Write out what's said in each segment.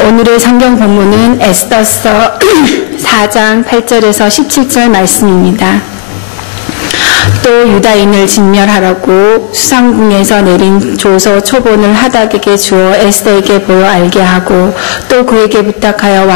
오늘의 성경 본문은 에스더서 4장 8절에서 17절 말씀입니다. 또 유다인을 진멸하라고 수상궁에서 내린 조서 초본을 하닥에게 주어 에스더에게 보여 알게 하고 또 그에게 부탁하여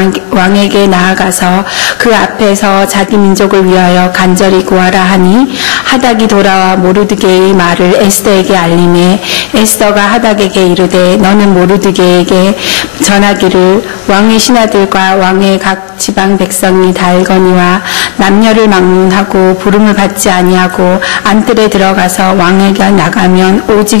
왕에게 나아가서 그 앞에서 자기 민족을 위하여 간절히 구하라 하니 하닥이 돌아와 모르드게의 말을 에스더에게 알리매 에스더가 하닥에게 이르되 너는 모르드게에게 전하기를 왕의 신하들과 왕의 각 지방 백성이 다 알거니와 남녀를 막론하고 부름을 받지 아니하고 안뜰에 들어가서 왕에게 나가면 오직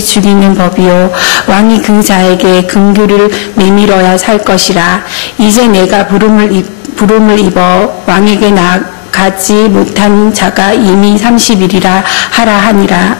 죽이는 법이요 왕이 그 자에게 금규를 내밀어야 살 것이라. 이제 내가 부름을 입어 왕에게 나가지 못한 자가 이미 30일이라 하라 하니라.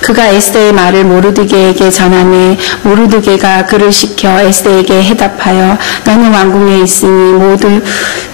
그가 에스더의 말을 모르드게에게 전하매 모르드게가 그를 시켜 에스더에게 해답하여 너는 왕궁에 있으니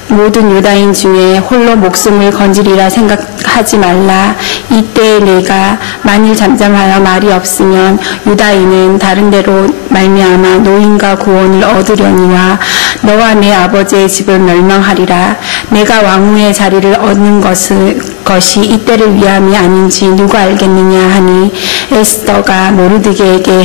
모든 유다인 중에 홀로 목숨을 건지리라 생각하지 말라. 이때 내가 만일 잠잠하여 말이 없으면 유다인은 다른 데로 말미암아 노임과 구원을 얻으려니와 너와 내 아버지의 집을 멸망하리라. 내가 왕후의 자리를 얻는 것이 이때를 위함이 아닌지 누가 알겠느냐 하니 에스더가 모르드게에게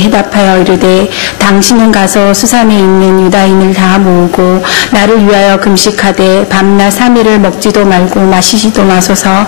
해답하여 이르되 당신은 가서 수산에 있는 유다인을 다 모으고 나를 위하여 금식하되 밤낮 3일을 먹지도 말고 마시지도 마소서.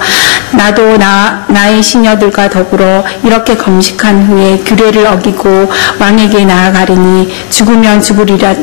나도 나의 시녀들과 더불어 이렇게 금식한 후에 규례를 어기고 왕에게 나아가리니 죽으면 죽으리이다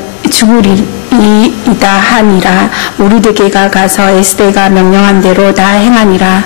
하니라. 모르드게가 가서 에스더가 명령한 대로 다 행하니라.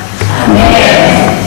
아멘.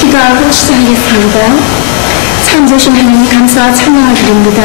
기도하고 시작하겠습니다. 참 좋으신 하나님 감사와 찬양을 드립니다.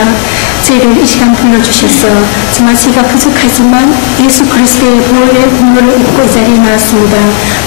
저희를 이 시간 불러주셔서 정말 제가 부족하지만 예수 그리스도의 보혈의 공로를 입고 이 자리에 나왔습니다.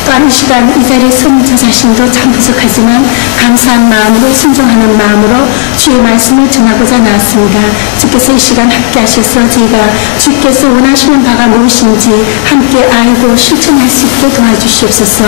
또한 이 시간 이 자리에 선 저 자신도 참 부족하지만 감사한 마음으로 순종하는 마음으로 주의 말씀을 전하고자 나왔습니다. 주께서 이 시간 함께 하셔서 저희가 주께서 원하시는 바가 무엇인지 함께 알고 실천할 수 있게 도와주시옵소서.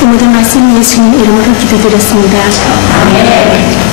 이 모든 말씀 예수님 이름으로 기도드렸습니다. 아멘.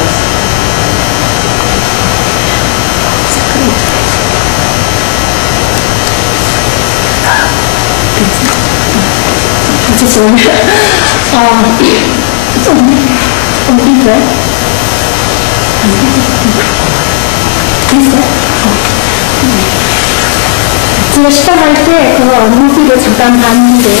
제가 시작할 때 무비를 잠깐 봤는데요.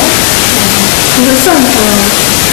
이것은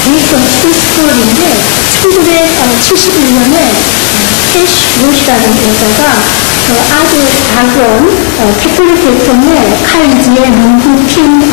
베이컨 스쿨인데 1971년에 캐시 로시라는 여자가 아주 작은 캐톨릭 계통의 칼리지의 농구팀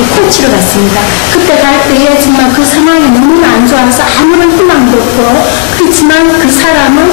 코치로 갔습니다. 그때 갈 때에 정말 그 상황이 너무나 안 좋아서 아무런 희망도 없고 그렇지만 그 사람은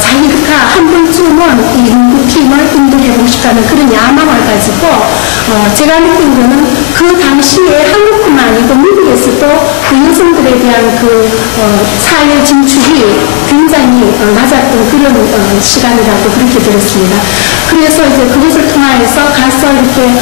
자기가 한 번쯤은 이 농구팀을 인도해보고 싶다는 그런 야망을 가지고 제가 느낀 거는 그 당시에 한국뿐만 아니고 미국에서도 그 여성들에 대한 그 사회 진출이 굉장히 낮았던 그런 시간이라고 그렇게 들었습니다. 그래서 이제 그것을 통해서 가서 이렇게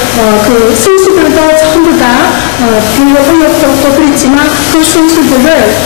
그 선수들도 전부 다 별로 그랬지만 그 선수들을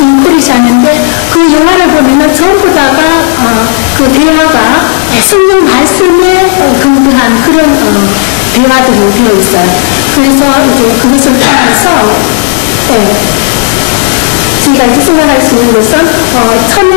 인코리지 하는데 그 영화를 보면은 전부 다가 그 대화가 성경 말씀에 근거한 그런 대화들이 되어 있어요. 그래서 이제 그것을 통해서 저희가 이렇게 생각할 수 있는 것은 전혀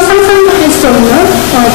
상상도 할 수 없는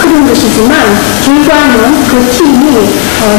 그런 것이지만 결과는 그 팀이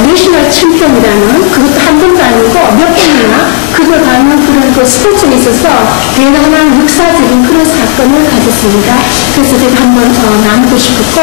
내셔널 챔피언이라는 그것도 한 번도 아니고 몇 번이나 그걸 가는 그런 그 스포츠에 있어서 대단한 역사적인 그런 사건을 가졌습니다. 그래서 제가 한번 나누고 싶었고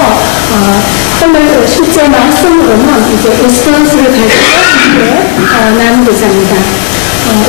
오늘 실제 말씀으로는 이제 에스더서를 가지고 나누고자 합니다.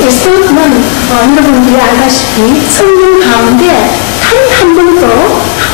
에스더는 여러분들이 알다시피 성경 가운데 단 한 번도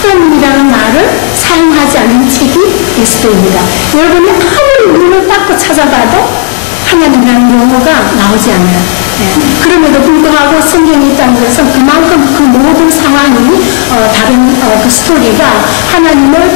하나님이라는 말을 사용하지 않은 책이 에스더입니다. 여러분이 아무리 눈을 닦고 찾아봐도 하나님이라는 용어가 나오지 않아요. 그럼에도 불구하고 성경이 있다는 것은 그만큼 그 모든 상황이 다른 그 스토리가 하나님을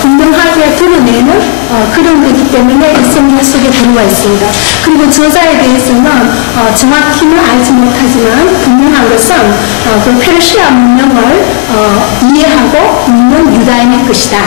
분명하게 드러내는 그런 거기 때문에 이 성경 속에 들어와 있습니다. 그리고 저자에 대해서는 정확히는 알지 못하지만 분명한 것은 그 페르시아 문명을 이해하고 믿는 유다인의 것이다.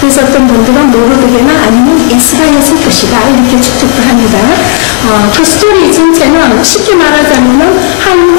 그래서 어떤 분들은 모르드게나 아니면 에스라였을 것이다 이렇게 추측도 합니다. 그 스토리 전체는 쉽게 말하자면 한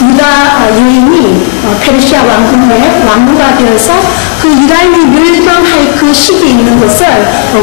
유다 여인이 페르시아 왕국의 왕후가 되어서 그 유다인이 멸망할 그 시기에 있는 것을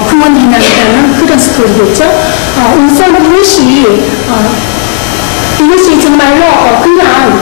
구원해나가는 그런 스토리겠죠. 우선 이것이 정말로 그냥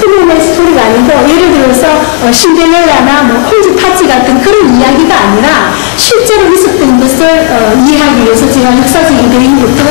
꿈의 스토리가 아니고 예를 들어서 신데렐라나 콩쥐 파티 같은 그런 이야기가 아니라 실제로 있었던 것을 이해하기 위해서 제가 역사적인 배경부터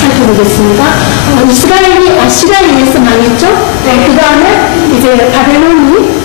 살펴보겠습니다. 이스라엘이 아시리아에 의해서 망했죠. 그 다음에 이제 바벨론이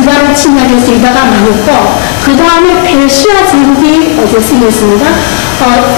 유다를 침략해서 유다가 망했고 그 다음에 페르시아 제국이 생겼습니다.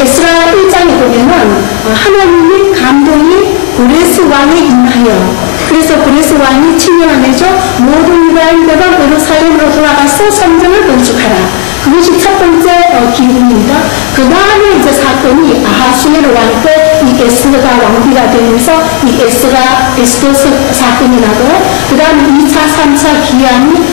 에스라 1장에 보면은 하나님의 감동이 고레스 왕에 임하여 그래서 고레스 왕이 칭령하죠. 모든 유다인들은 예루살렘으로 돌아가서 성전을 건축하라. 그것이 첫 번째 기준입니다. 그 다음에 이제 사건이 아하수에로 왕 때 이 에스더가 왕비가 되면서 이 에스더 사건이 나고 그 다음에 2차, 3차 기한이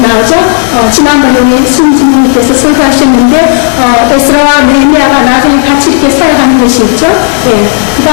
나오죠. 지난번에 우리 순진님께서 설교하셨는데 에스라와 느헤미야가 나중에 같이 이렇게 살아가는 것이 있죠. 예. 그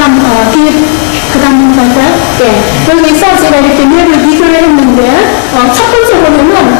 다음 뭔가요? 예. 여기서 제가 이렇게 맵을 비교를 했는데 첫 번째 보면은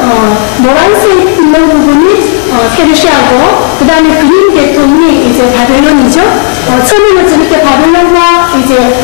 노란색 있는 부분이 페르시아고 그 다음에 그린 계통이 이제 바벨론이죠. 처음에는 저렇게 바벨론과 이제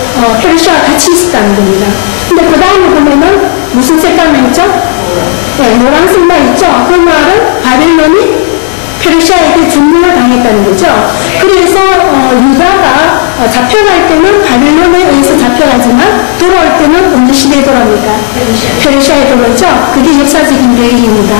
페르시아가 같이 있었다는 겁니다. 근데 그 다음에 보면은 무슨 색깔만 있죠? 네, 노란색만 있죠. 그 말은 바벨론이 페르시아에게 중림을 당했다는 거죠. 그래서 유다가 잡혀갈 때는 바벨론에 의해서 잡혀가지만 돌아올 때는 어느 시대에 돌아옵니까? 페르시아에 돌아오죠. 그게 역사적인 배경입니다.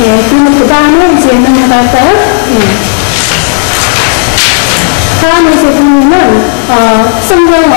예, 그러면 그 다음에 이제 넘어갈까요? 예. 다음에 이제 보면은 성경을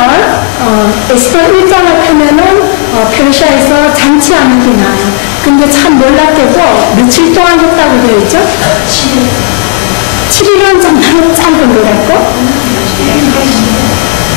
에스더 1장을 펴면은 페르시아에서 잔치하는 게 나와요. 근데 참 놀랍게도 며칠 동안 했다고 되어 있죠? 7일은 정말 짧은 것 같고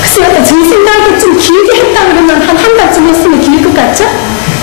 글쎄요, 제 생각에 좀 길게 했다 그러면 한 달쯤 했으면 길 것 같죠?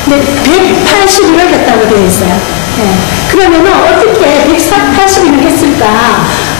근데 180일을 했다고 되어 있어요. 네. 그러면은 어떻게 180일을 했을까?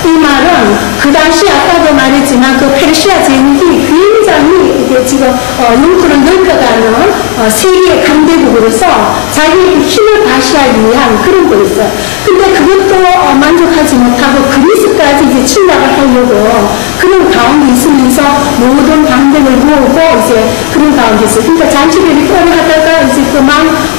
이 말은 그 당시 아까도 말했지만 그 페르시아 제국이 굉장히 이게 지금 영토를 넓혀가는 세계의 강대국으로서 자기의 힘을 과시하기 위한 그런 거였어요. 근데 그것도 만족하지 못하고 그리스까지 이제 침략을 하려고 그런 가운데 있으면서 모든 방백을 모으고 이제 그런 가운데 있어요. 그러니까 잔치들이 오래 하다가 이제 그만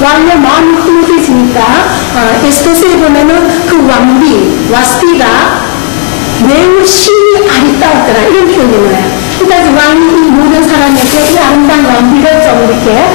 왕의 마음이 흐뭇해지니까 에스더서에 보면은 그 왕비 와스티가 매우 신이 아리따웠더라 이런 표현이 나와요. 그러니까 왕이 이 모든 사람에게 이 아름다운 왕비를 좀 이렇게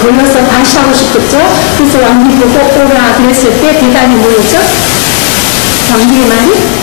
보여서 과시하고 싶겠죠. 그래서 왕비 보고 오라 그랬을 때 대단히 뭐였죠? 왕비의 말이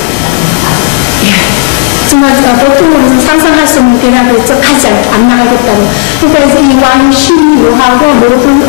정말 보통으로 상상할 수 없는 대답이었죠. 가지 안 나가겠다고. 그러니까 이제 이 왕이 신이 요하고 모든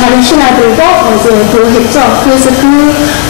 다른 신하들도 이제 그랬죠. 그래서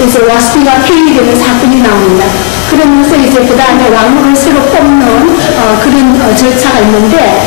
이제 와스티가 폐위되는 사건이 나옵니다. 그러면서 이제 그 다음에 왕후를 새로 뽑는 그런 절차가 있는데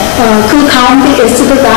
그 가운데 에스더가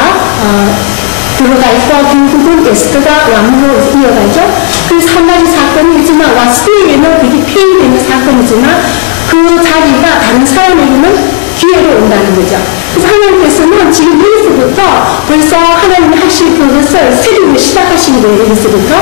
들어가 있고 결국은 에스더가 왕후로 이어가죠. 그래서 한 가지 사건이 있지만 와스티에는 그게 폐위되는 사건이지만 그 자리가 다른 사람에게는 기회로 온다는 거죠. 그래서 하나님께서는 지금 여기서부터 벌써 하나님이 하실 그것을 세리를 시작하시는 거예요. 여기서부터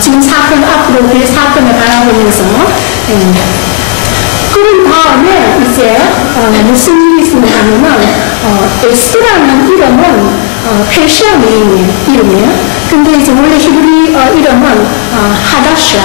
지금 사건 앞으로 그 사건을 바라보면서 그런 다음에 이제 무슨 일이 있으면 하면은 에스더라는 이름은 페르시아 이름이에요. 근데 이제 원래 히브리 이름은 하다샤.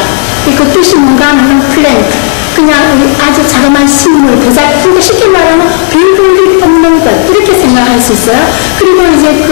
그 뜻이 뭔가 하면 플랭크. 그냥 아주 자그마한 식물, 그러니까 쉽게 말하면 별 볼일 없는 것 이렇게 생각할 수 있어요. 그리고 이제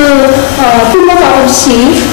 부모가 없이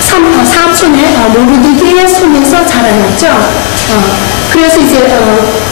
사촌의 모르드게의 손에서 자라났죠. 그래서 이제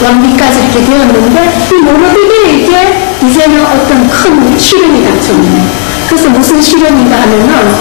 왕비까지 이렇게 되었는데 이 모르드게에게 이제는 어떤 큰 시련이 닥쳐오네. 그래서 무슨 시련인가 하면은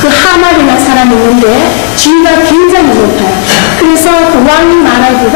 그 하만이라는 사람이 있는데 지위가 굉장히 높아요. 그래서 그 왕이 말하기를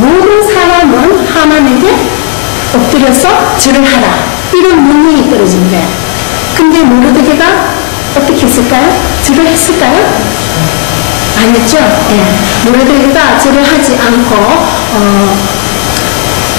모든 사람은 하만에게 엎드려서 절을 하라, 이런 명령이 떨어진 거예요. 근데 모르드게가 어떻게 했을까요? 절을 했을까요? 안 했죠? 예. 모르드게가 절을 하지 않고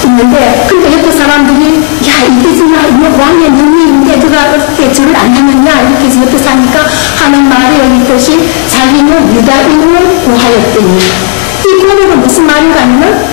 있는데, 근데 옆에 사람들이 야 이게 정말 왕의 명령인데 누가 어떻게 절을 안 하느냐 이렇게 해서 옆에서 하니까 하는 말이 여기 있듯이 자기는 유다인을 구하였더니, 이 고백은 무슨 말인가 하면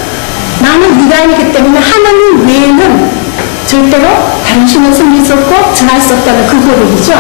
나는 유다인이기 때문에 하나님 외에는 절대로 다른 신을 섬길 수 없고 전할 수 없다는 그 고백이죠.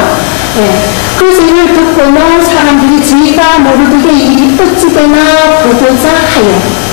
예. 그래서 이를 듣고는 사람들이 지가 모르게 일이 어찌되나 보고자 하여.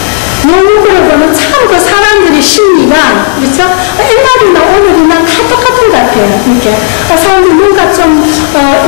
영국으로 보면 참 그 사람들의 심리가, 그렇죠? 옛날이나 오늘이나 다 똑같은 것 같아요. 이렇게. 사람들이 뭔가 좀,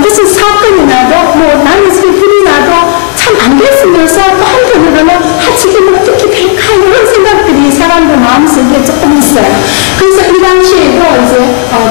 무슨 사건이 나도, 뭐, 나는 불이 나도 참 안 됐으면서 또 한편으로는, 지금 어떻게 될까? 이런 생각들이 사람들 마음속에 조금 있어요. 그래서 이 당시에도 이제,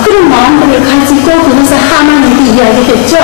그런 마음들을 가지고, 그래서 하만에게 이야기했죠.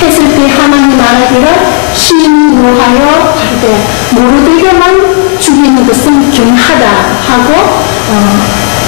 했을 때 하만이 말하기를, 시인이 노하여 하되, 모르되게만 죽이는 것은 경하다 하고,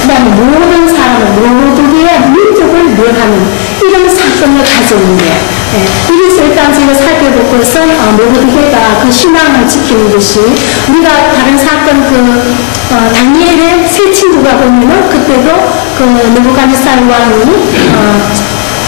그 다음에 모든 사람을, 모르드게의 민족을 멸하는 이런 사건을 가져오는 거예요. 예. 이래서 일단 제가 살펴보고서 모르드게가 그 신앙을 지키는 것이, 우리가 다른 사건 다니엘의 세 친구가 보면은 그때도 그 느부갓네살 왕이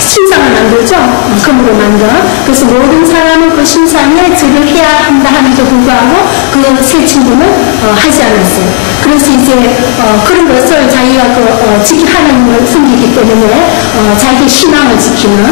신상을 만들죠. 금으로 만든. 그래서 모든 사람은 그 신상에 절을 해야 한다 하면서 불구하고 그 세 친구는 하지 않았어요. 그래서 이제 그런 것을 자기가 하나님을 숨기기 때문에 자기 신앙을 지키는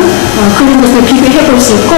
그런 것을 비교해 볼 수 있고,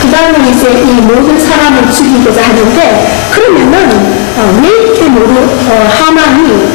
그 다음에 이제 이 모든 사람을 죽이고자 하는데, 그러면은 왜 이렇게 하만이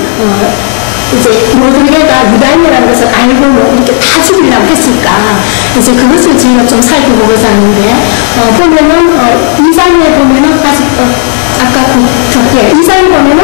이제 모르드게가 유다인이라는 것을 알고 이렇게 다 죽이려고 했을까? 이제 그것을 저희가 좀 살펴보고자 하는데, 보면은, 2장에 보면은, 아까 이장에 보면은,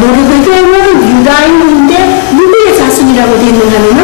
모르드게는 유다인인데, 누구의 자손이라고 되어 있는가 하면은,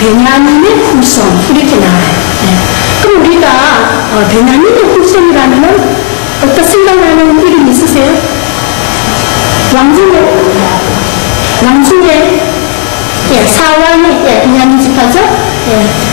베냐민의 후손, 이렇게 나와요. 네. 그럼 우리가, 베냐민의 후손이라면은, 어떤 생각나는 이름이 있으세요? 왕중에 사왕이 베냐민 지파죠.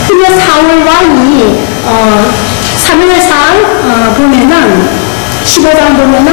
근데 사울 왕이 사무엘상 보면은 15장 보면은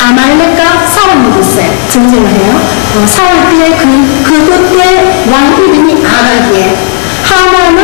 아말렉과 싸움이 있어요. 전쟁을 해요. 싸울 때 그때 왕 이름이 아각이에요. 하만은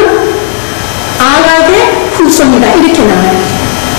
아각의 후손이다 이렇게 나와요.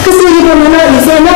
그래서 여기 보면은 이제는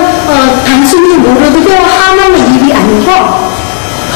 단순히 모르드게와 하만의 일이 아니고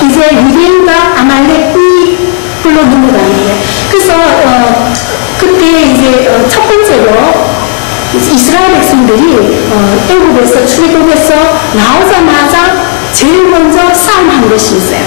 이제 유대인과 아말렉이 불러 넘어가는 거예요. 그래서 그때 이제 첫 번째로 이스라엘 백성들이 애국에서 출애굽에서 나오자마자 제일 먼저 싸움한 것이 있어요.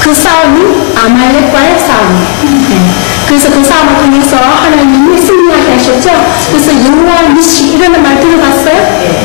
그 싸움이 아말렉과의 싸움이에요. 네. 그래서 그 싸움을 통해서 하나님이 승리하게 하셨죠. 그래서 여호와 니시 이라는 말 들어봤어요?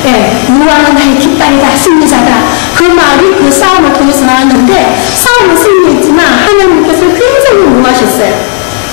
네. 여호와는 나의 깃발이다, 승리자다. 그 말이 그 싸움을 통해서 나왔는데, 싸움은 승리했지만 하나님께서 굉장히 노하셨어요.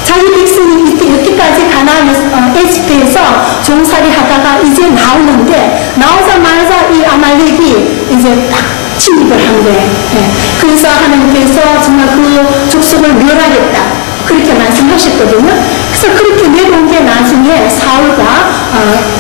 자기 백성이 이때까지 가나안 에집트에서 종살이 하다가 이제 나오는데, 나오자마자 이 아말렉이 이제 딱 침입을 한 거예요. 네. 그래서 하나님께서 정말 그 족속을 멸하겠다 그렇게 말씀하셨거든요. 그래서 그렇게 내려온 게 나중에 사울과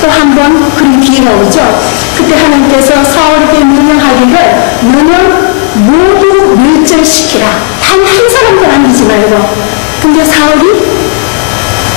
또 한 번 그런 기회가 오죠. 그때 하나님께서 사울에게 명령하기를 너는 모두 멸절시키라. 단 한 사람도 남기지 말고. 근데 사울이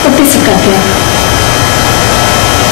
어땠을 것 같아요?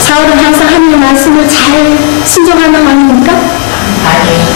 사울은 항상 하나님의 말씀을 잘 순종하는 왕입니까?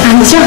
아니죠.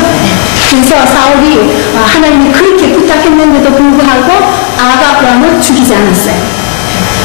그래서 사울이 하나님이 그렇게 부탁했는데도 불구하고 아각 왕을 죽이지 않았어요.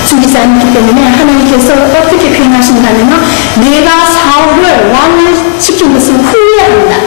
죽이지 않기 때문에 하나님께서 어떻게 표현하신다면 내가 사울을 왕을 시킨 것을 후회한다.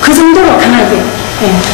그 정도로 강하게.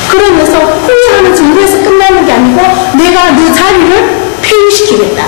그러면서 후회하는 정도에서 끝나는 게 아니고 내가 네 자리를 폐위시키겠다.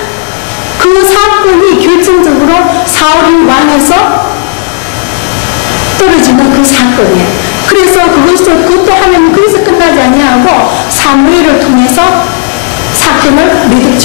그 사건이 결정적으로 사울이 왕에서 떨어지는 그 사건이에요. 그래서 그것도 하나님 그래서 끝나지 아니하고 사무엘을 통해서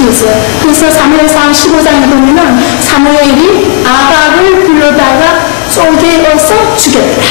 지었어요. 그래서 사무엘상 15장에 보면은 사무엘이 아각을 불러다가 쪼개어서 죽였다.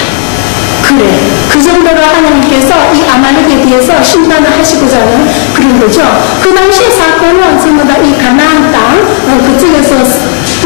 그래. 그 정도로 하나님께서 이 아말렉에 대해서 심판을 하시고자 하는 그런 거죠. 그 당시의 사건은 전부 다 이 가나안 땅 그쪽에서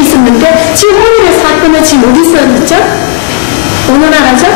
있었는데 지금 오늘의 사건은 지금 어디서 있죠? 어느 나라죠?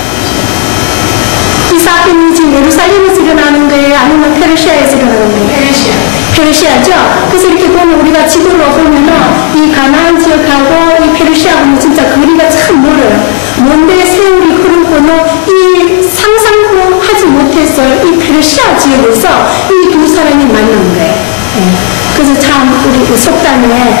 이 사건이 지금 예루살렘에서 일어나는 거예요? 아니면 페르시아에서 일어나는 거예요? 페르시아죠? 그래서 이렇게 보면 우리가 지도로 보면은 이 가나안 지역하고 이 페르시아하고는 진짜 거리가 참 멀어요. 먼데 세월이 흐르고는 이 상상도 하지 못했어요. 이 페르시아 지역에서 이 두 사람이 만난 거예요. 네. 그래서 참 우리 속담에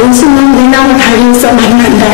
원수는 내 나무 다리에서 만난다.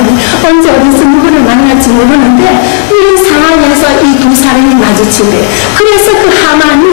언제 어디서 누구를 만날지 모르는데 이런 상황에서 이 두 사람이 마주친 거예요. 그래서 그 하만이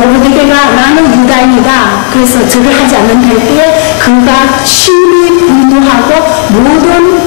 모르드게가 나는 유다인이다. 그래서 절을 하지 않는다 할 때 그가 심히 분노하고 모든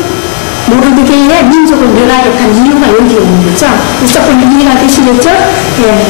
모르드게의 민족을 멸하겠다는 이유가 여기에 있는 거죠. 조금 이해가 되시겠죠? 예.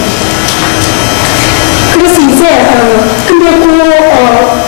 그래서 이제 근데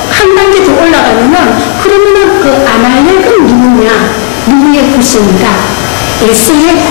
한 단계 더 올라가면은 그러면은 그 아말렉은 누구냐? 누구의 구성인가? 에서의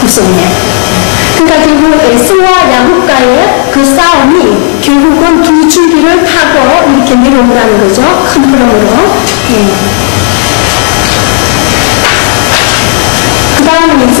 구성이에요. 그러니까 결국 에서와 야곱과의 그 싸움이 결국은 두 줄기를 타고 이렇게 내려온다는 거죠. 큰 흐름으로. 예. 그 다음에 이제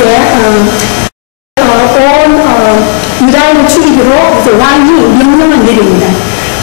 유다인을 죽이기로 이제 왕이 명령을 내립니다.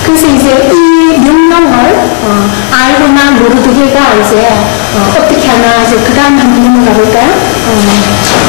그래서 이제 이 명령을 알고 난 모르드게가 이제 어떻게 하나 이제 그 다음 한번 넘어가 볼까요?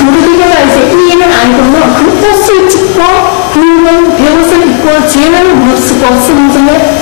모르드게가 이제 이 일을 알고는 그 옷을 찢고 굵은 베옷을 입고 죄를 무릅쓰고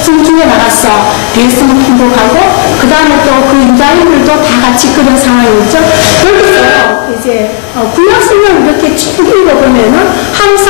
성중에 나갔어. 백성을 통곡하고 그 다음에 또 그 유다인들도 다 같이 그런 상황이었죠. 여기서 이제 구약성경을 이렇게 쭉 읽어보면은 항상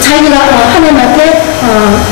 자기가 하나님한테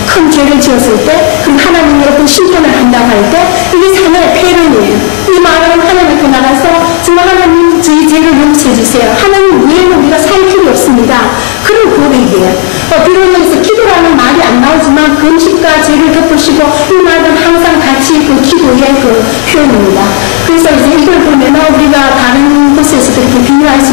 큰 죄를 지었을 때 그럼 하나님이 어떤 심판을 한다고 할 때 이게 하나의 패런이에요. 이 말은 하나님께 나가서 정말 하나님 저희 죄를 용서해 주세요. 하나님 외에는 우리가 살 길이 없습니다. 그런 고백이에요. 비록 여기서 기도라는 말이 안 나오지만 금식과 죄를 덮으시고 이 말은 항상 같이 그 기도의 그 표현입니다. 그래서 이제 이걸 보면은 우리가 다른 곳에서도 이렇게 비유할 수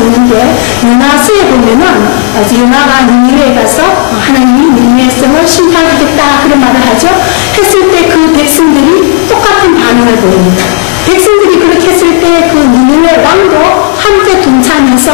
있는 게 요나서에 보면은 요나가 니느웨에 가서 하나님이 니느웨 성을 심판하겠다 그런 말을 하죠. 했을 때 그 백성들이 똑같은 반응을 보입니다. 백성들이 그렇게 했을 때 그 니느웨 왕도 함께 동참해서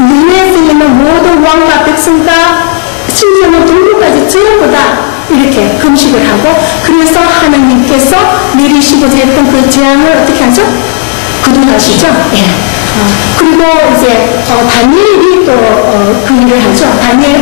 니느웨에 있는 모든 왕과 백성과 심지어는 동료까지 전부 다 이렇게 금식을 하고 그래서 하나님께서 내리시고자 했던 그 재앙을 어떻게 하죠? 거둔하시죠? 예. 그리고 이제 다니엘이 또 그 일을 하죠. 다니엘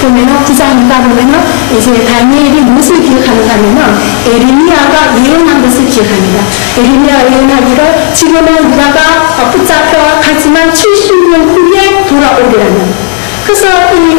보면은 구장인가 보면은 이제 다니엘이 무엇을 기억하는가 하면은 에레미야가 예언한 것을 기억합니다. 에레미야가 예언하기를 지금은 유다가 붙잡혀 가지만 70년 후에 돌아오리라는. 그래서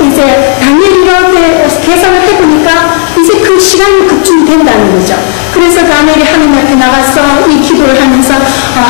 이제 다니엘이 이렇게 계산을 해보니까 이제 그 시간이 그쯤 된다는 거죠. 그래서 다니엘이 하나님 앞에 나가서 이 기도를 하면서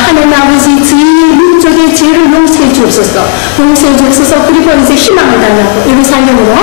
하나님 아버지 저희 민족의 죄를 용서해 주옵소서. 용서해 주옵소서. 그리고 이제 희망을 달라고 예루살렘으로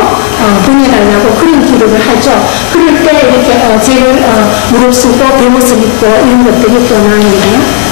보내달라고 그런 기도를 하죠. 그럴 때 이렇게 죄를 무릅쓰고 베옷을 입고 이런 것들이 또 나오는데요.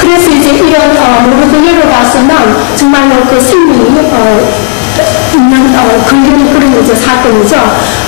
그래서 이제 이런 모르드게로 봐서는 정말로 그 생명이 있는 걸리는 그런 이제 사건이죠.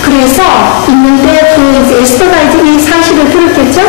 그래서 있는데 그 이제 에스더가 이제 이 사실을 들었겠죠.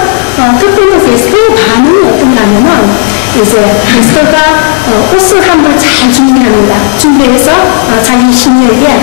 듣고서 에스더의 반응이 어떤가면은 이제 에스더가 옷을 한 벌 잘 준비합니다. 준비해서 자기 시녀에게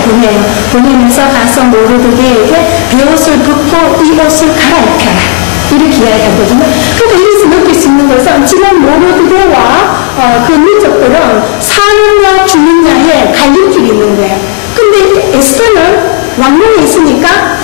보내면서 가서 모르드게에게 베옷을 벗고 이 옷을 갈아입혀라. 이렇게 이야기하거든요. 그러니까 여기서 느낄 수 있는 것은 지금 모르드게와 그 민족들은 사느냐 죽느냐에 갈림길이 있는 거예요. 근데 에스더는 왕궁에 있으니까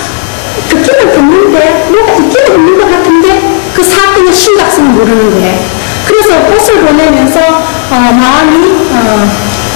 듣기는 듣는데 뭐가 있기는 없는 것 같은데 그 사건의 심각성을 모르는 거예요. 그래서 옷을 보내면서 마음이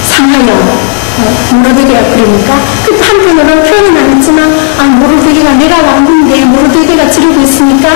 상하여 모르드게가 그러니까 그 한편으로는 표현은 안 했지만 모르드게가 내가 왕군데 모르드게가 지르고 있으니까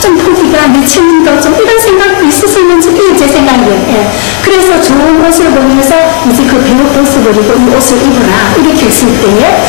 좀 보기가 내 책임도 좀 이런 생각도 있었을는지 이게 제 생각이에요. 예. 그래서 좋은 옷을 보면서 이제 그 배옷 옷을 버리고 이 옷을 입어라 이렇게 했을 때에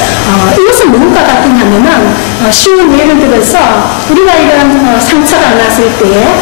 이것은 무엇과 같은 하면은 쉬운 예를 들어서 우리가 이런 상처가 났을 때에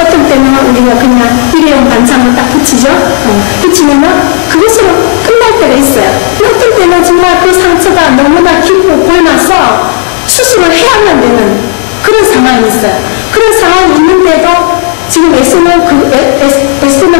어떤 때는 우리가 그냥 일회용 반창을 딱 붙이죠. 붙이면은 그것으로 끝날 때가 있어요. 어떤 때는 정말 그 상처가 너무나 깊고 골마서 수술을 해야만 되는 그런 상황이 있어요. 그런 상황이 있는데도 지금 에스는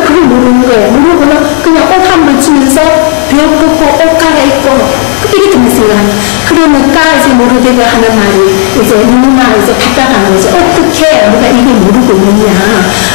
그걸 모르는 거예요. 모르고는 그냥 옷 한 번 주면서 배옷 벗고 옷 갈아입고 이렇게 생각합니다. 그러니까 이제 모르드게가 하는 말이 이제 너무나 이제 답답한 거죠. 어떻게 우리가 이게 모르고 있느냐.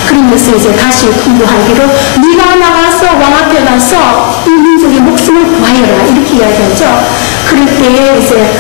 그러면서 이제 다시 공부하기로 네가 나가서 왕 앞에 가서 이 민족의 목숨을 구하여라 이렇게 이야기하죠. 그럴 때에 이제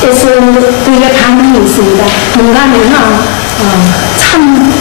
그게 가능이 있습니다. 뭔가 하면은 참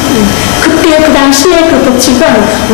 그때 그 당시에 그 법칙은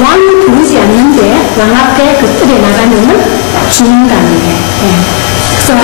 왕이 부르지 않는데 왕 앞에 그 뜰에 나가면은 죽는다는 거예요. 예. 그래서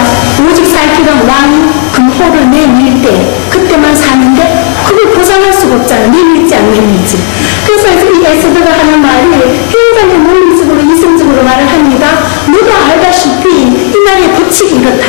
오직 살 길은 왕이 금호를 내밀 때 그때만 사는데 그걸 보장할 수가 없잖아요. 내밀지 안 내밀지. 그래서 이 에스더가 하는 말이 굉장히 논리적으로 이성적으로 말을 합니다. 너도 알다시피 이 나라의 법칙이 이렇다.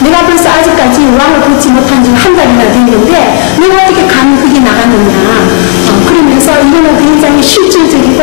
내가 벌써 아직까지 왕을 보지 못한 지 한 달이나 됐는데 내가 어떻게 감히 그게 나갔느냐. 그러면서 이거는 굉장히 실질적이고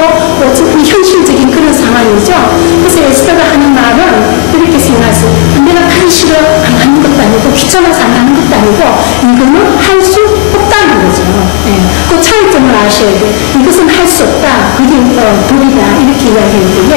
현실적인 그런 상황이죠. 그래서 에스더가 하는 말은 이렇게 생각하세요. 내가 하기 싫어 안 하는 것도 아니고 귀찮아서 안 하는 것도 아니고 이거는 할 수 없다는 거죠. 네. 그 차이점을 아셔야 돼요. 이것은 할 수 없다. 그게 법이다. 이렇게 이야기했는데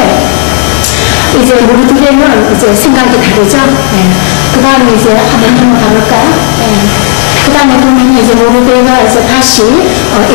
이제 모르드게는 이제 생각이 다르죠. 네. 그 다음에 이제 한번 가볼까요? 네. 그 다음에 보면 이제 모르드게가 이제 다시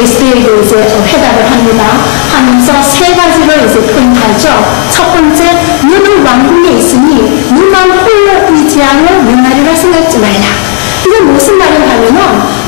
에스더에게 이제 회답을 합니다. 하면서 세 가지를 이제 포인트하죠. 첫 번째, 너는 왕궁에 있으니 너만 홀로 의지하며 명나리라 생각지 말라. 이건 무슨 말인가 하면은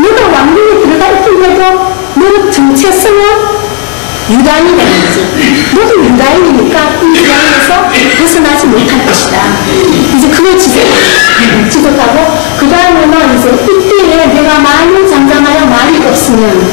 너가 왕궁에 들어가 있는데도 너 정체성은 유다인이라는 거지. 너도 유다인이니까 이 유다인에서 벗어나지 못할 것이다. 이제 그걸 지적하고 그 다음에는 이제 이때에 내가 말을 장담하여 말이 없으면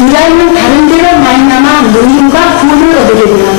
유다인은 다른 데로 말미암아 노임과 구원을 얻으리구나.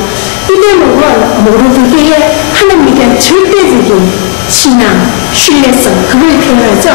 이 대목은 모르드게의 하나님에 대한 절대적인 신앙, 신뢰성 그걸 표현하죠.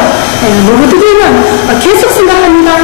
모르드게는 계속 생각합니다.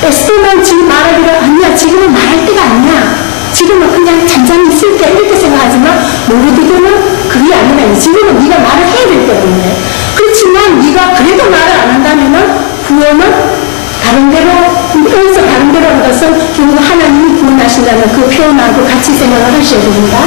에스더는 지금 말하기를 아니야 지금은 말할 때가 아니야 지금은 그냥 잠잠히 있을 때 이렇게 생각하지만 모르드게는 그게 아니라 지금은 네가 말을 해야 될 때문에 그렇지만 네가 그래도 말을 안 한다면은 구원은 다른 데로 여기서 다른 데로 하는 것은 결국 하나님이 구원하신다는 그 표현하고 같이 생각을 하셔야 됩니다.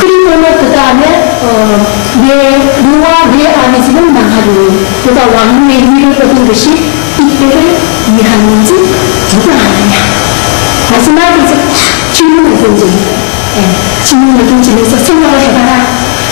그리고는 그 다음에 너와 내 아내 집은 망하리니 너가 왕의 위를 얻은 것이 이때를 이해하는지 누가 아느냐. 마지막에 이제 질문을 던집니다. 질문을 던지면서 생각을 해봐라.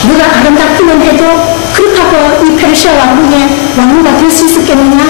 너가 아름답기는 해도 그렇다고 이 페르시아 왕궁의 왕후가 될 수 있었겠느냐?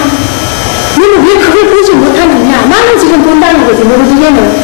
너는 왜 그걸 보지 못하느냐? 나는 지금 본다는 거지. 모르드게는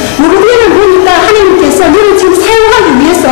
보니까 하나님께서 너를 지금 사용하기 위해서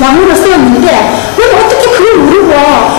왕으로 세웠는데 너는 어떻게 그걸 모르고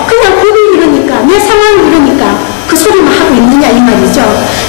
그냥 법이 이러니까 내 상황이 이러니까 그 소리만 하고 있느냐 이 말이죠.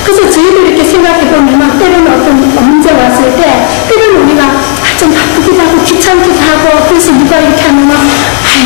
그래서 저희도 이렇게 생각해보면 때로는 어떤 문제가 왔을 때 때로는 우리가 좀 바쁘기도 하고 귀찮기도 하고 그래서 누가 이렇게 하면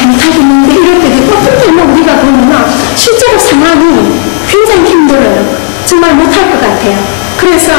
못하겠는데 이럴 때도 어떤 때는 우리가 보면 실제로 상황이 굉장히 힘들어요. 정말 못할 것 같아요. 그래서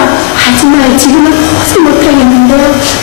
정말 지금은 도저히 못하겠는데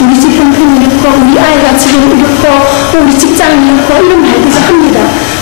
우리 집 형편이 이렇고 우리 아이가 지금 이렇고 우리 직장이 이렇고 이런 말들도 합니다.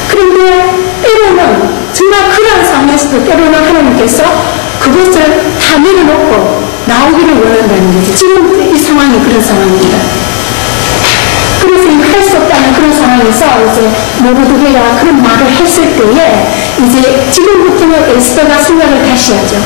그런데 때로는 정말 그런 상황에서도 때로는 하나님께서 그것을 다 내려놓고 나오기를 원한다는 거죠. 지금 이 상황이 그런 상황입니다. 그래서 할 수 없다는 그런 상황에서 이제 모르드게가 그런 말을 했을 때에 이제 지금부터는 에스더가 생각을 다시 하죠.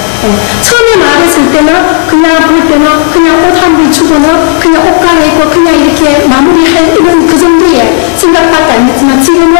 처음에 말했을 때는 그냥 볼 때는 그냥 옷 한 벌 주고는 그냥 옷 갈아입고 그냥 이렇게 마무리할 이런 그 정도의 생각밖에 안 했지만 지금은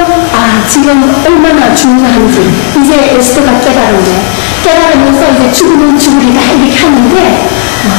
지금 얼마나 중요한지 이제 에스더가 깨달은 거예요. 깨달으면서 이제 죽으면 죽으리라 이렇게 하는데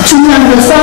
중요한 것은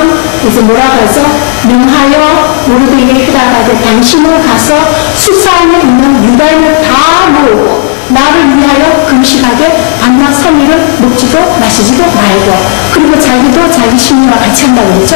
이제 뭐라고 하죠? 명하여 모르드게에게 해달라고 당신은 가서 수사에 있는 유다인을 다 모으고 나를 위하여 금식하게 밤낮 3일을 먹지도 마시지도 말고 그리고 자기도 자기 신부와 같이 한다고 그러죠.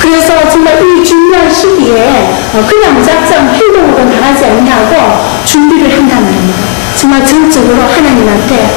그래서 정말 이 중요한 시기에 그냥 무작정 행동으로 나가지 않냐고 준비를 한다는 겁니다. 정말 전적으로 하나님한테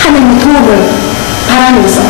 하나님의 도움을 바라면서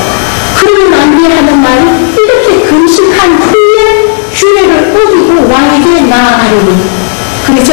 그러고 난 뒤에 하는 말이 이렇게 금식한 후에 규례를 어기고 왕에게 나아가리니 그렇죠?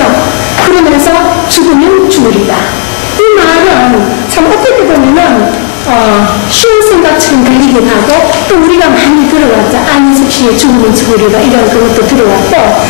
그러면서 죽으면 죽으리다. 이 말은 참 어떻게 보면 쉬운 생각처럼 들리기도 하고 또 우리가 많이 들어왔죠. 안희숙 씨의 죽으면 죽으리다 이런 것도 들어왔고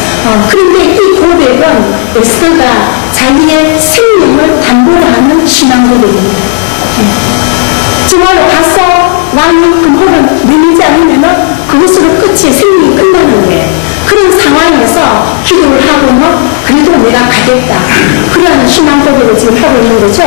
그런데 이 고백은 에스더가 자기의 생명을 담보로 하는 신앙 고백입니다. 정말로 가서 왕이 금호를 내리지 않으면 그것으로 끝이 생명이 끝나는 거예요. 그런 상황에서 기도를 하고는 그래도 내가 가겠다. 그러한 신앙 고백을 지금 하고 있는 거죠.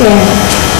예.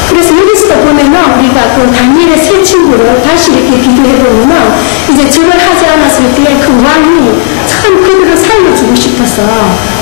그래서 여기서도 보면은 우리가 그 다니엘의 세 친구를 다시 이렇게 비교해보면은 이제 절을 하지 않았을 때 그 왕이 참 그들을 살려주고 싶어서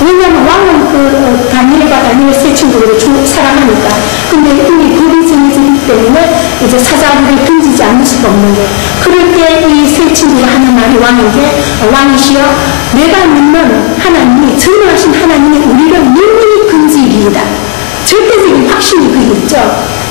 왜냐하면 왕은 그 다니엘과 다니엘 세 친구를 사랑하니까 근데 이미 법이 정해지기 때문에 이제 사자들을 던지지 않을 수가 없는 거예요. 그럴 때 이 세 친구가 하는 말이 왕에게 왕이시여 내가 믿는 하나님이 전능하신 하나님이 우리를 영원히 건지리이다. 절대적인 확신이 그게 있죠.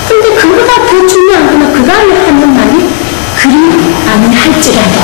근데 그보다 더 중요한 거는 그가 하는 말이 그리 아니할지라도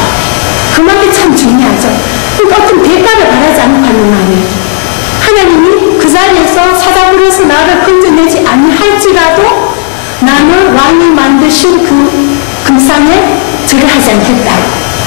그 말이 참 중요하죠. 그러니까 어떤 대가를 바라지 않고 하는 말이에요. 하나님이 그 자리에서 사자굴에서 나를 건져내지 아니할지라도 나는 왕이 만드신 그 금상에 절을 하지 않겠다.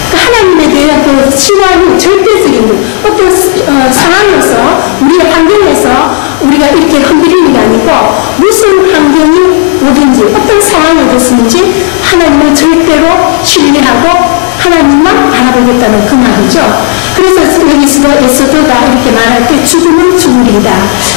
그러니까 하나님에 대한 그 신앙이 절대적인 어떤 상황에서 우리의 환경에서 우리가 이렇게 흔들리는 게 아니고 무슨 환경이 오든지 어떤 상황이 됐는지 하나님을 절대로 신뢰하고 하나님만 바라보겠다는 그 말이죠. 그래서 여기서도 에스더가 이렇게 말할 때 죽으면 죽으리다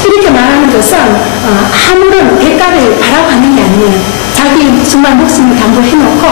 이렇게 말하는 것은 아무런 대가를 바라보는 게 아니에요. 자기 정말 목숨을 담보해놓고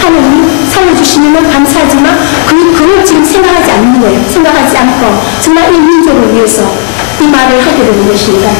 하나님 살려주시면 감사하지만 그걸 지금 생각하지 않는 거예요. 생각하지 않고 정말 이 민족을 위해서 이 말을 하게 되는 것입니다.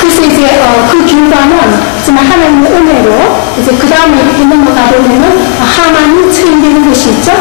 그래서 이제 그 결과는 정말 하나님의 은혜로 이제 그 다음에 이렇게 넘어가 보면은 하만이 처형되는 것이 있죠.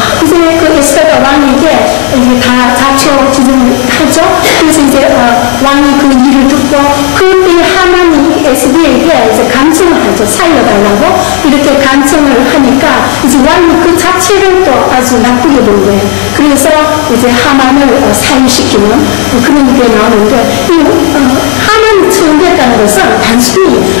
이제 그 에스더가 왕에게 이제 다 자초지정을 하죠. 그래서 이제 왕이 그 일을 듣고 그때 하만이 에스더에게 이제 간청을 하죠. 살려달라고 이렇게 간청을 하니까 이제 왕이 그 자체를 또 아주 나쁘게 본 거예요. 그래서 이제 하만을 사유시키는 그런 게 나오는데 이 하만이 처형됐다는 것은 단순히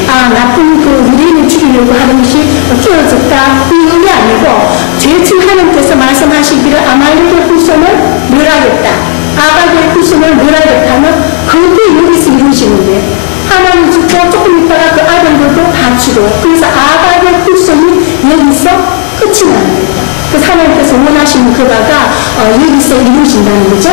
나쁜 그 유대인을 죽이려고 하는 것이 끼어졌다 이게 아니고 죄진 하나님께서 말씀하시기를 아말렉의 후손을 멸하겠다 아가의 후손을 멸하겠다는 그게 여기서 이루어지는데 하나님 죽고 조금 있다가 그 아들들도 다 죽어 그래서 아가의 후손이 여기서 끝이 나는 거예요. 그래서 하나님께서 원하시는 그 바가 여기서 이루어진다는 거죠.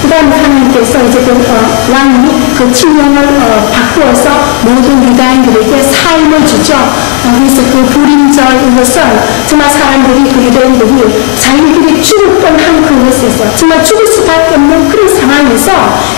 그 다음에 하나님께서 이제 그 왕이 그 칙령을 바꾸어서 모든 유다인들에게 삶을 주죠. 그래서 그 불임절 이것은 정말 사람들이 그 유다인들이 자기들이 죽을 뻔한 그것에서 정말 죽을 수밖에 없는 그런 상황에서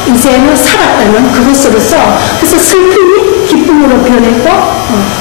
이제는 살았다는 그것으로서 그래서 슬픔이 기쁨으로 변했고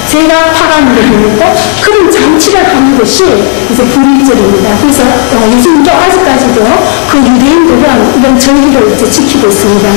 제가 화관으로 변했고 그런 잔치를 하는 것이 이제 불임절입니다. 그래서 요즘도 아직까지도 그 유대인들은 이런 절기를 이제 지키고 있습니다.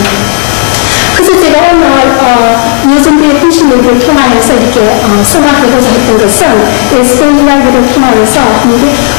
그래서 제가 오늘 여전대의 불신을 통하여서 이렇게 생각해보자 했던 것은 에스더 이야기를 통하여서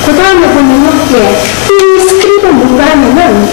그 다음에 보면은 이 스크립은 뭔가 하면은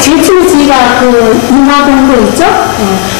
제출지가 그 융화공고 있죠?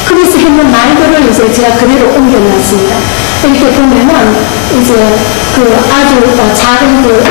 거기서 했는 말들을 이제 제가 그대로 옮겨놨습니다. 이렇게 보면은 이제 그 아주 작은 그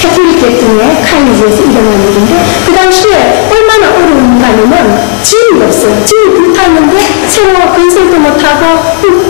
캐톨릭 계통의 카이니즈에서 일어난 일인데 그 당시에 얼마나 어려운가 하면은 지인이 없어요. 지인이 불탔는데 새로 건설도 못하고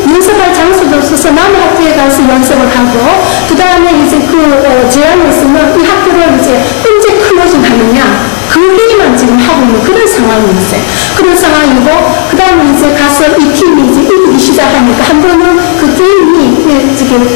연습할 장소도 없어서 남의 학교에 가서 연습을 하고 그 다음에 이제 그 제안이 있으면 이 학교를 이제 언제 클로징 하느냐 그 얘기만 지금 하고 있는 그런 상황이었어요. 그런 상황이고 그 다음에 이제 가서 이 팀이 이제 게임이 시작하니까 한 번은 그 게임이 지금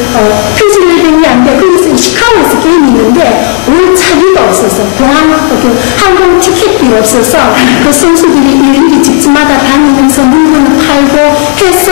퓨즈레딩이 안 돼. 그래서 시카고에서 게임이 있는데 올 차비가 없어서 항공 티켓이 없어서 그 선수들이 일일이 집집마다 다니면서 물건을 팔고 해서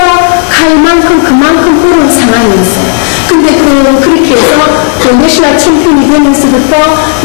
갈 만큼 그만큼 어려운 상황이었어요. 근데 그렇게 해서 내셔널 챔피언이 되면서부터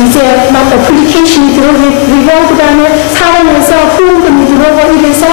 이제 막 어플리케이션이 들어오고 그다음에 사람에서 후원금이 들어오고 이래서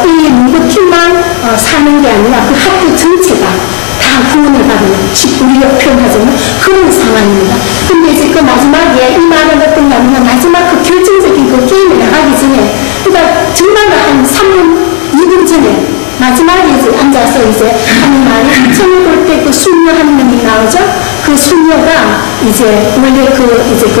이 농구팀만 사는 게 아니라 그 학교 전체가 다 후원을 받는 우리가 표현하자면 그런 상황입니다. 근데 이제 그 마지막에 이 말은 어떤 게 아니라 마지막 그 결정적인 그 게임에 나가기 전에 그러니까 정말 한 3분 2분 전에 마지막에 이제 앉아서 이제 하는 말이 처음 볼 때 그 수녀 한 명이 나오죠. 그 수녀가 이제 원래 이제 그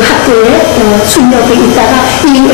학교에 수녀가 있다가 이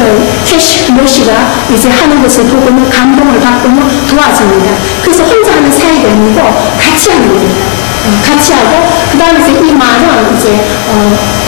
캐시 머시가 이제 하는 것을 보고는 감동을 받고는 도와줍니다. 그래서 혼자 하는 사이가 아니고 같이 하는 겁니다. 같이 하고 그 다음에 이제 이 말은 이제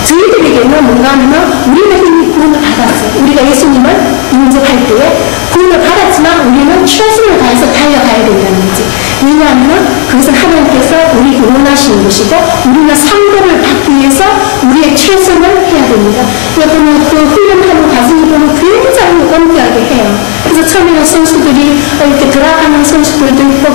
저희들에게는 뭔가 하면 우리는 이미 구원을 받았어요. 우리가 예수님을 인정할 때에 구원을 받았지만 우리는 최선을 다해서 달려가야 된다는 거지. 왜냐하면 그것은 하나님께서 우리에게 원하시는 것이고 우리는 상도를 받기 위해서 우리의 최선을 해야 됩니다. 여러분 그 훈련하는 과정을 보면 굉장히 엄격하게 해요. 그래서 처음에는 선수들이 이렇게 들어가는 선수들도 있고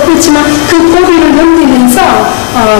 그렇지만 그 고비를 넘기면서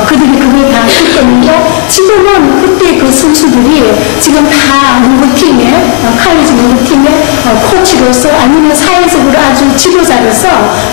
그들이 그걸 다 했거든요. 지금은 그때 그 선수들이 지금 다 농구팀에 칼리지 농구팀의 코치로서 아니면 사회적으로 아주 지도자로서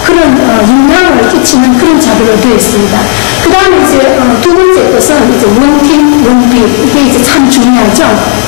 그런 영향을 끼치는 그런 자료로 되어 있습니다. 그 다음에 이제 두 번째 것은 이제 원팀, 원비 이게 이제 참 중요하죠.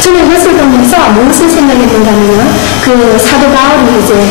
저는 이것을 보면서 무엇을 생각했는가면 그 사도 바울이 이제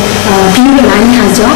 비유를 많이 하죠.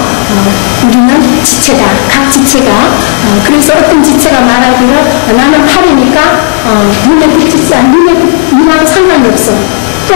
우리는 지체다. 각 지체가 그래서 어떤 지체가 말하기를 나는 팔이니까 눈에 비치지 않는 눈하고 상관이 없어. 또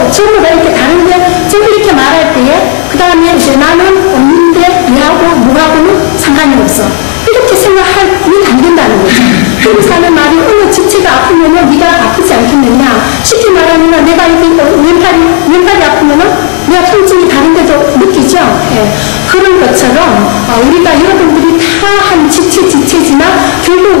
전부 다 이렇게 다른데 전부 이렇게 말할 때에 그 다음에 이제 나는 없는데 얘하고 뭐하고는 상관이 없어. 이렇게 생각하면 안 된다는 거죠. 그래서 하는 말이 어느 지체가 아프면은 네가 아프지 않겠느냐. 쉽게 말하면 내가 이렇게 왼팔이 아프면은 내가 통증이 다른데도 느끼죠. 예. 그런 것처럼 우리가 여러분들이 다 한 지체지만 결국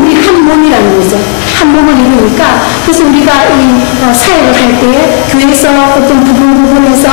우리 한 몸이라는 거죠. 한 몸을 이루니까 그래서 우리가 이 사역을 할 때에 교회에서 어떤 부분에서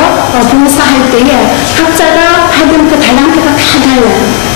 봉사할 때에 각자가 받은 그 달란트가 다 달라요.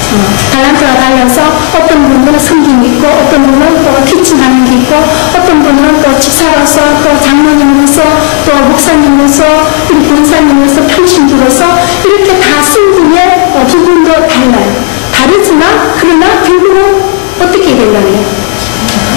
달란트가 달라서 어떤 분들은 섬김이 있고 어떤 분은 또 티칭하는 게 있고 어떤 분은 또 집사로서 또 장로님으로서 또 목사님으로서 그리고 권사님으로서 평신주로서 이렇게 다 승분의 부분도 달라요. 다르지만 그러나 결국은 어떻게 되려면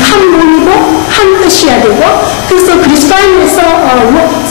한 몸이고 한 뜻이야 되고 그래서 그리스도 안에서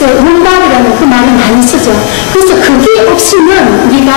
원답이라는 그 말을 많이 쓰죠. 그래서 그게 없이는 우리가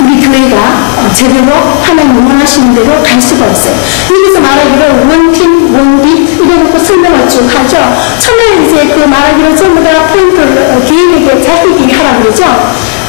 우리 교회가 제대로 하나님 원하시는 대로 갈 수가 없어요. 여기서 말하기를 원팀, 원비 이래놓고 설명을 쭉 하죠. 처음에 이제 그 말하기를 전부 다 포인트를 개인에게 자기에게 하라고 그러죠.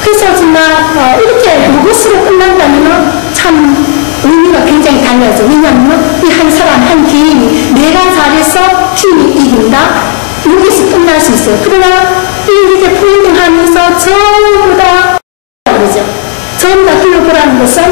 그래서 정말 이렇게 로고스로 끝난다면 참 의미가 굉장히 달라져. 왜냐하면 이 한 사람, 한 개인이 내가 잘해서 팀이 이긴다. 여기서 끝날 수 있어요. 그러나 이렇게 포인트 하면서 전부 다 그러죠. 전부 다 흘러보라는 것은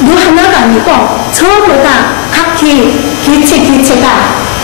너 하나가 아니고 전부 다 각 개체가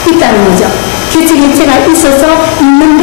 있다는 거죠. 개체가 있어서 있는데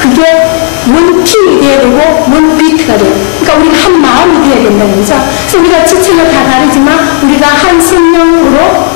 그게 원팀이 돼야 되고 원비트가 돼요. 그러니까 우리가 한 마음이 돼야 된다는 거죠. 그래서 우리가 지체가 다 다르지만 우리가 한 성령으로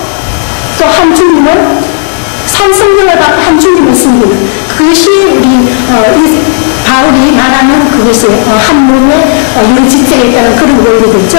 또 한 주님을 한 성령을 받고 한 주님을 섬기는 그것이 우리 바울이 말하는 그것이 한 몸에 여러 지체가 있다는 그런 원리겠죠.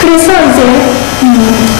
그래서 이제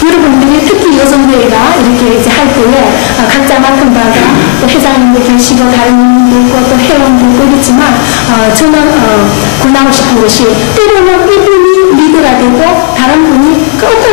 여러분들이 특히 여성대회가 이렇게 이제 할 때에 각자 맡은 바가 또 회장님도 계시고 다른 분도 있고 또 회원도 있고 그렇지만 저는 권하고 싶은 것이 때로는 이분이 리더가 되고 다른 분이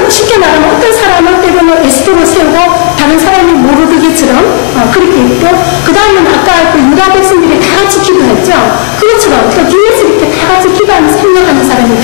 쉽게 말하면 어떤 사람은 때로는 에스토로 세우고 다른 사람이 모르드기처럼 그렇게 있고 그 다음에 아까 그 유다 백성들이 다 같이 기도했죠. 그것처럼 또 뒤에서 이렇게 다 같이 기도하면서 협력하는 사람이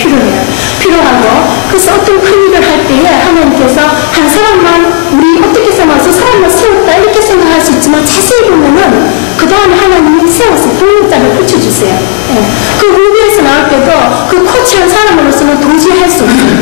필요하고 그래서 어떤 큰 일을 할 때에 하나님께서 한 사람만 우리 어떻게 생각해서 저 사람만 세웠다 이렇게 생각할 수 있지만 자세히 보면은 그 다음에 하나님이 세워서 동력자를 붙여주세요. 예. 그 무대에서 나올 때도 그 코치한 사람으로서는 도저히 할 수 없어요.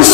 아주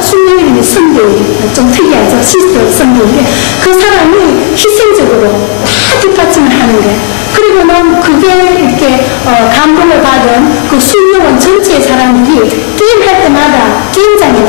숙녀 이름이 선배예요. 좀 특이하죠. 시스터 선배인데 그 사람이 희생적으로 다 뒷받침을 하는 거예요. 그리고는 그게 이렇게 감동을 받은 그 숙녀원 전체의 사람들이 게임할 때마다 게임장에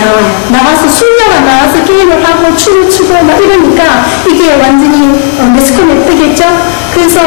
나와서 숙녀가 나와서 게임을 하고 춤을 추고 막 이러니까 이게 완전히 매스컴에 뜨겠죠. 그래서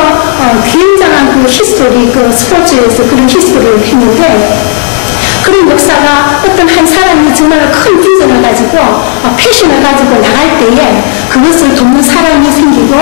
굉장한 그 히스토리, 그 스포츠에서 그런 히스토리를 했는데 그런 역사가 어떤 한 사람이 정말 큰 비전을 가지고 패션을 가지고 나갈 때에 그것을 돕는 사람이 생기고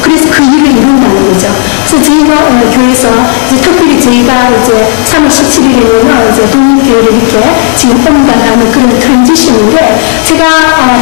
그래서 그 일을 이룬다는 거죠. 그래서 저희가 교회에서 이제 특별히 저희가 이제 3월 17일에는 이제 독립교회를 이렇게 지금 옮겨가는 그런 트랜지션인데 제가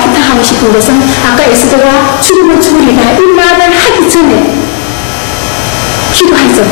부탁하고 싶은 것은 아까 에스더가 죽으리다 이 말을 하기 전에 기도하죠.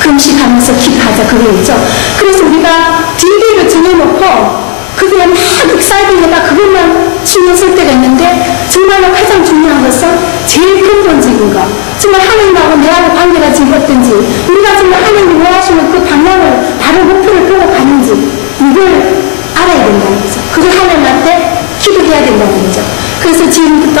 금식하면서 기도하자 그거였죠. 그래서 우리가 딜레이를 정해놓고 그게 막 익사이딩에다 그것만 신경 쓸 때가 있는데 정말로 가장 중요한 것은 제일 근본적인 거 정말 하나님하고 내하고 관계가 지금 어떤지 우리가 정말 하나님 원하시는 그 방향을 다른 목표를 끄고 가는지 이걸 알아야 된다는 거죠. 그걸 하나님한테 기도해야 된다는 거죠. 그래서 지금부터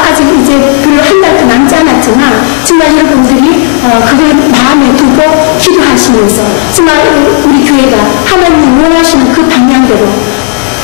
아직 이제 별로 한 달도 남지 않았지만 정말 여러분들이 그걸 마음에 두고 기도하시면서 정말 우리 교회가 하나님 원하시는 그 방향대로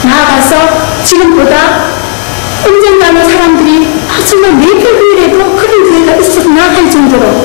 나아가서 지금보다 언젠가는 사람들이 정말 매일 교회에도 그런 교회가 있었나 할 정도로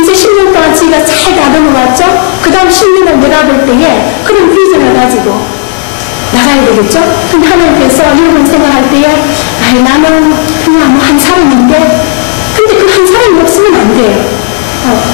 이제 10년 동안 저희가 잘 다듬어왔죠. 그 다음 10년을 내다볼 때에 그런 비전을 가지고 나가야 되겠죠? 근데 하나님께서 여러분 생각할 때에 나는 그냥 한 사람인데 근데 그 한 사람이 없으면 안 돼요.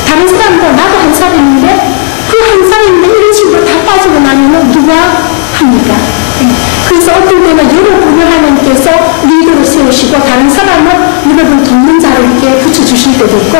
다른 사람도 나도 한 사람인데 그 한 사람인데 이런 식으로 다 빠지고 나면 누가 합니까? 그래서 어떤 때는 여러분을 하나님께서 리더로 세우시고 다른 사람은 여러분 돕는 자를 이렇게 붙여주실 때도 있고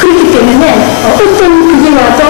그렇기 때문에 어떤 그게 와도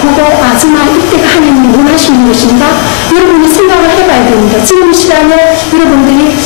보고 정말 이때가 하나님이 원하시는 것인가 여러분이 생각을 해봐야 됩니다. 지금 이 시간에 여러분들이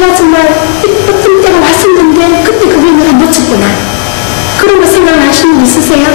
내가 정말 어떤 때가 왔었는데 그때 그게 내가 놓쳤구나 그런 거 생각하시는 분 있으세요?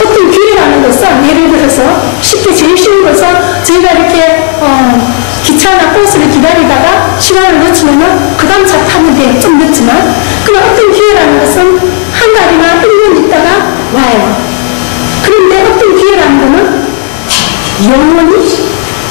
어떤 기회라는 것은 예를 들어서 쉽게 제일 쉬운 것은 저희가 이렇게 기차나 버스를 기다리다가 시간을 놓치면은 그 다음 차 타면 돼. 좀 늦지만 그냥 어떤 기회라는 것은 한 달이나 1년 있다가 와요. 그런데 어떤 기회라는 거는 영원히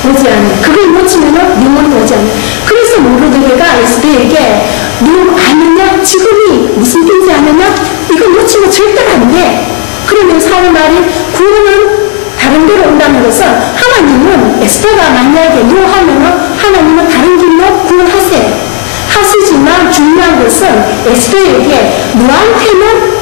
오지 않아요. 그걸 놓치면은 영원히 오지 않아요. 그래서 모르드게가 에스더에게 너 아느냐? 지금이 무슨 뜻인지 아느냐? 이거 놓치면 절대로 안 돼. 그러면서 하는 말이 구원은 다른 데로 온다는 것은 하나님은 에스더가 만약에 너 하면은 하나님은 다른 길로 구원하세요. 하시지만 중요한 것은 에스더에게 너한테는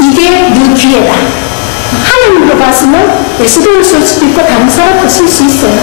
이게 네 기회다. 하나님으로 봐서는 에스더를 쓸 수도 있고 다른 사람도 쓸 수 있어요.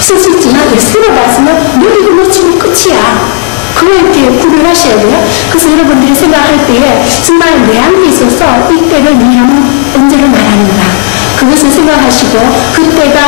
쓸 수 있지만 에스더로 봐서는 너 이거 놓치면 끝이야. 그걸 이렇게 구별하셔야 돼요. 그래서 여러분들이 생각할 때에 정말 내한테 있어서 이때를 위하면 언제를 말하는가 그것을 생각하시고 그때가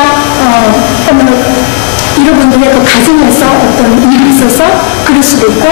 여러분들의 그 가정에서 어떤 일이 있어서 그럴 수도 있고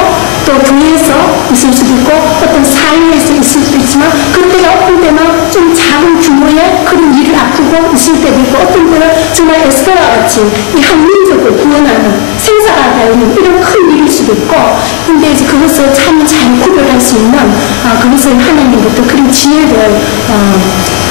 또 교회에서 있을 수도 있고 어떤 사회에서 있을 수도 있지만 그때가 어떤 때는 좀 작은 규모의 그런 일을 앞두고 있을 때도 있고 어떤 때는 정말 에스더와 같이 이 한 민족을 구원하는 생사가 달린 이런 큰 일일 수도 있고 근데 이제 그것을 참 잘 구별할 수 있는 그것을 하나님부터 그런 지혜를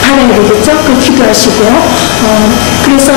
받아야 되겠죠? 그 기도하시고요. 그래서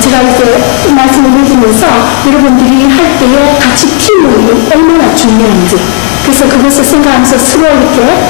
제가 이제 말씀을 드리면서 여러분들이 할 때에 같이 팀워크가 얼마나 중요한지 그래서 그것을 생각하면서 서로 이렇게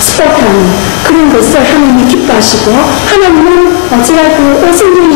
스포트하는 그런 것을 하나님이 기뻐하시고 하나님은 제가 그 성경이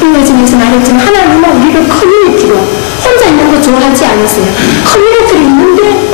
읽어지면서 말했지만 하나님은 우리를 커뮤니티로 혼자 있는 거 좋아하지 않으세요. 커뮤니티를 있는데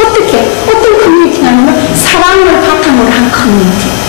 어떤 커뮤니티냐면 사랑을 바탕으로 한 커뮤니티.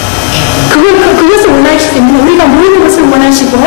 그것을 원하시기 때문에 우리가 모이는 것을 원하시고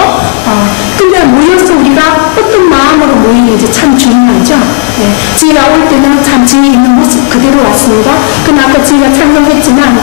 근데 모여서 우리가 어떤 마음으로 모이는지 참 중요하죠. 네. 저희가 올 때는 참 저희 있는 모습 그대로 왔습니다. 그럼 아까 저희가 찬송했지만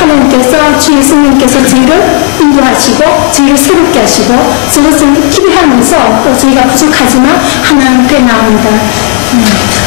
하나님께서 주의 성령께서 저희를 인도하시고 저희를 새롭게 하시고 저것을 기대하면서 또 저희가 부족하지만 하나님께 나옵니다.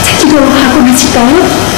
자, 기도하고 마칠까요?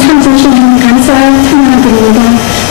참 주신 감사를 찬양드립니다.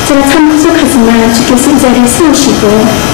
제가 참 부족하지만 주께서 이 자리에 세우시고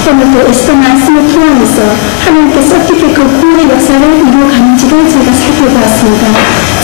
또는 또 에스더 말씀을 통하면서 하나님께서 어떻게 그 구원의 역사를 이루어가는지를 제가 살펴보았습니다.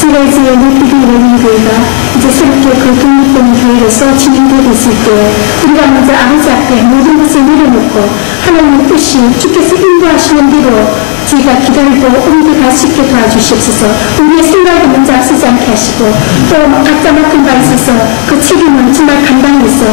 제가 이제 뉴피디 레미교회가 이제 새롭게 그 독립된 교회로서 진행되고 있을 때 우리가 먼저 아버지 앞에 모든 것을 내려놓고 하나님의 뜻이 주께서 인도하시는 대로 제가 기다리고 옮겨갈 수 있게 도와주시옵소서. 우리의 생각을 먼저 앞서지 않게 하시고 또 각자 맡은 바 있어서 그 책임을 정말 감당해서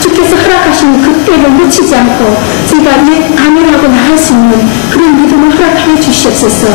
주께서 허락하시는 그 때를 놓치지 않고 제가 아멘하고 나갈 수 있는 그런 믿음을 허락하여 주시옵소서.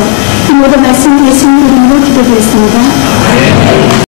이 모든 말씀 예수님 이름으로 기도드렸습니다.